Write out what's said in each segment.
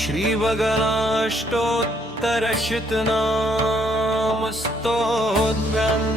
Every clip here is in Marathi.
श्रीवगनाष्टोत्तरशतनाम स्तोत्रम्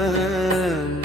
ध्यान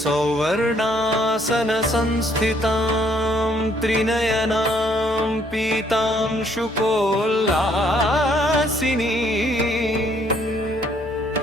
सौवर्णासन संस्थितां त्रिनयनां पीतां शुकोल्लासिनी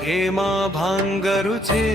हेमाभाङ्गरुचे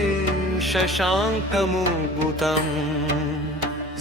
शशाङ्कमुकुतं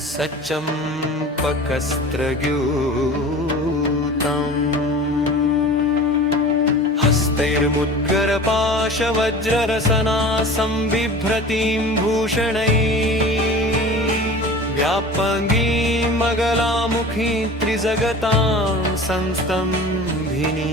सच्चम्पकस्त्रग्यूतम् हस्तैर्मुद्गरपाशवज्ररसना संबिभ्रतीं भूषणैः व्यापङ्गीं मगलामुखी त्रिजगतां संस्तम्भिनी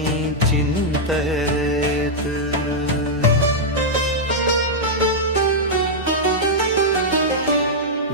चिन्तयेत्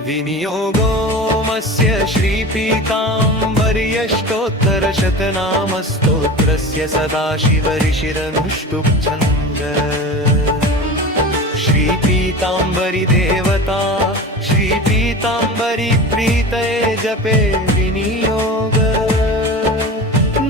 विनियोगोऽस्य श्रीपीताम्बर्यष्टोत्तरशतनामस्तोत्रस्य सदाशिवऋषिरनुष्टुप्छन्द श्रीपीताम्बरी देवता श्रीपीताम्बरी प्रीतये जपे विनियोग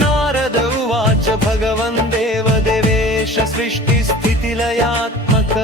नारद उवाच भगवन् देवदेवेश सृष्टिस्थितिलयात्मक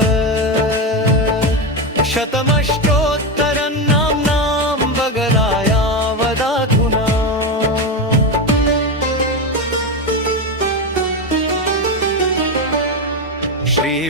शतमष्टोत्तरं नाम्नां बगलाया वदाधुना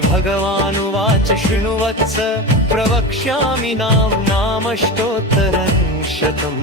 श्रीभगवानुवाच शृणुवत्स प्रवक्ष्यामि नामाष्टोत्तरं शतम्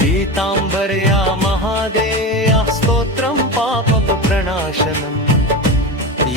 पीताम्बर्या महादेया स्तोत्रं पापप्रणाशनम्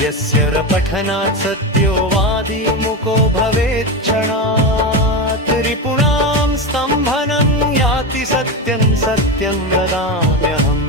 यस्य पठनात् सत्यो वादी मुको भवेत् क्षणात् रिपुणां स्तम्भनं याति सत्यं सत्यं वदाम्यहम्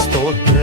स्तोत्र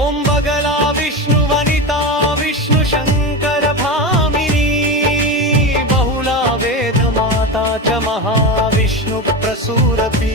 ॐ बगला विष्णुवनिता विष्णुशङ्कर भामिनी बहुला वेदमाता च महाविष्णुप्रसूरपी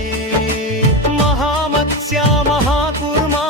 महामत्स्या महाकूर्मा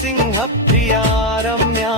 सिंहप्रिया रम्या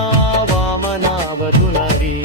वामना वधुनरी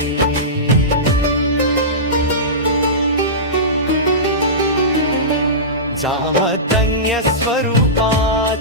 जामदन्यस्वरूपा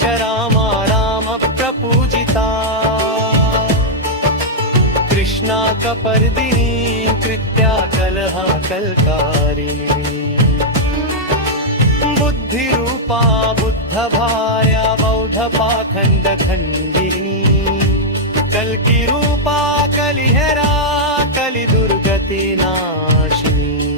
च रामा रामप्रपूजिता कृष्णा कपर्दिनी कृत्या कलहा कल्कारिणी बुद्धिरूपा बुद्धभार्या बौद्धपाखण्डखण्डिनी कल्किरूपा कलिहरा कलिदुर्गतिनाशिनी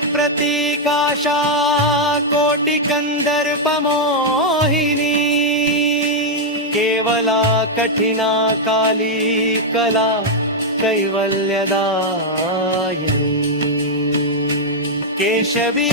कोटिसूर्यप्रतीकाशा कोटिकन्दर्पमोहिनी केवला कठिना काली कला कैवल्यदायिनी केशवी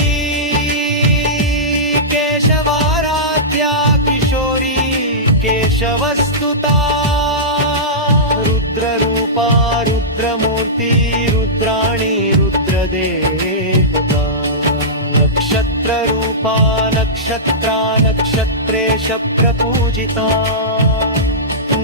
केशवाराध्या किशोरी केशवस्तुता रुद्ररूपा रुद्रमूर्ति रुद्राणी रुद्रदेवता नक्षत्ररूपा नक्षत्रा नक्षत्रेश प्रपूजिता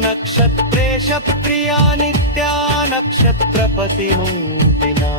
नक्षत्रेश प्रिया नित्या नक्षत्रपतिमूर्तिना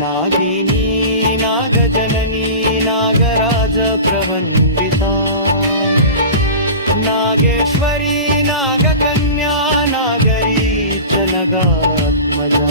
नागिनी नागजननी नागराज प्रवन्दिता नागेश्वरी नागकन्या नागरी च नगात्मजा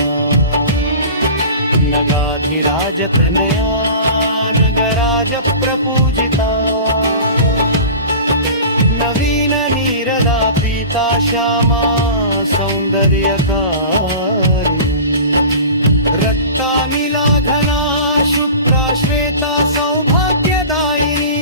नगाधिराज तनया नगराज प्रपूजिता नवीन नीरदा पीता श्यामा सौन्दर्यकारी रक्ता नीला घना शुभ्रा श्वेता सौभाग्यदायिनी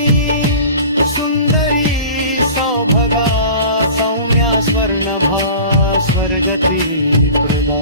सुन्दरी सौभगा सौम्या स्वर्णभा स्वर्गति प्रदा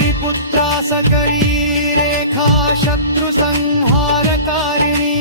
रिपुत्रा सकरी रेखा शत्रु संहारकारिणी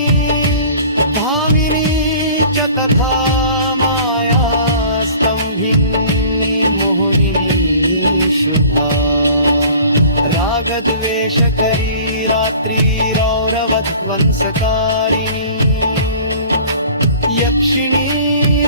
धामिनी च तथा माया स्तंभिनी मोहिनी शुभा रागद्वेष करी रात्री रौरवध्वंसकारिणी यक्षिणी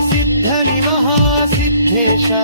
सिद्धनिवहा सिद्धेशा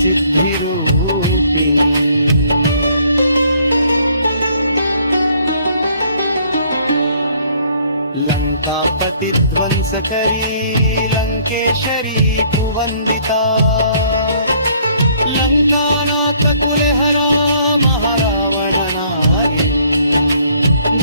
सिद्धिरूपिणी लंकापतिध्वंसकरी लंकेशरी कुवंदिता लंकानाथ कुलेहरा महारावण नारी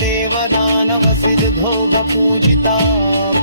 देवदानव सिद्धोग पूजिता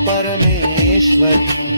परमेश्वरी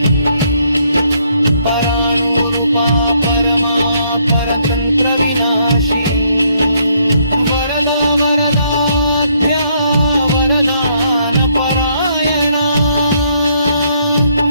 पराणुरूपा परमा परतंत्र विनाशी वरदा वरदाध्या वरदान परायणा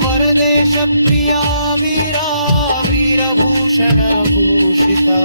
वरदेश प्रिया वीरा वीरभूषण भूषिता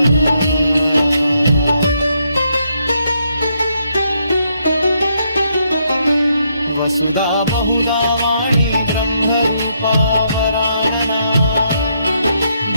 वसुधा बहुधा वाणी ब्रह्मरूपा वरानना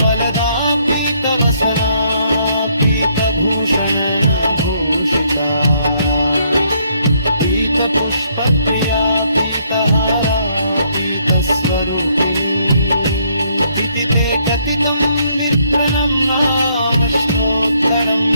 बलदा पीतवसना पीतभूषण भूषिता पीतपुष्पप्रिया पीतहारा पीतस्वरूपिणी इति ते कथितं विप्रनं नाम स्तोत्रम्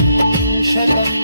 शतम्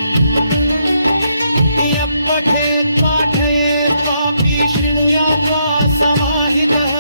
यः पठेत् पाठयेत् वापि शृणुयात् वा समाहितः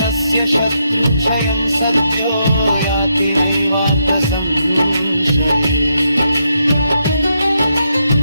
तस्य शत्रुक्षयं सद्यो याति नैवात्र संशये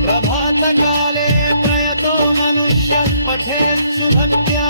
प्रभातकाले प्रयतो मनुष्यः पठेत् सुभक्त्या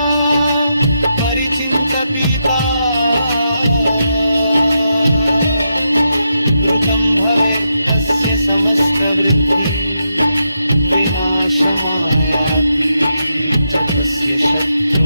परिचिन्तपीता द्रुतं भवेत् तस्य समस्तवृद्धि विनाशमायाति च तस्य शत्रु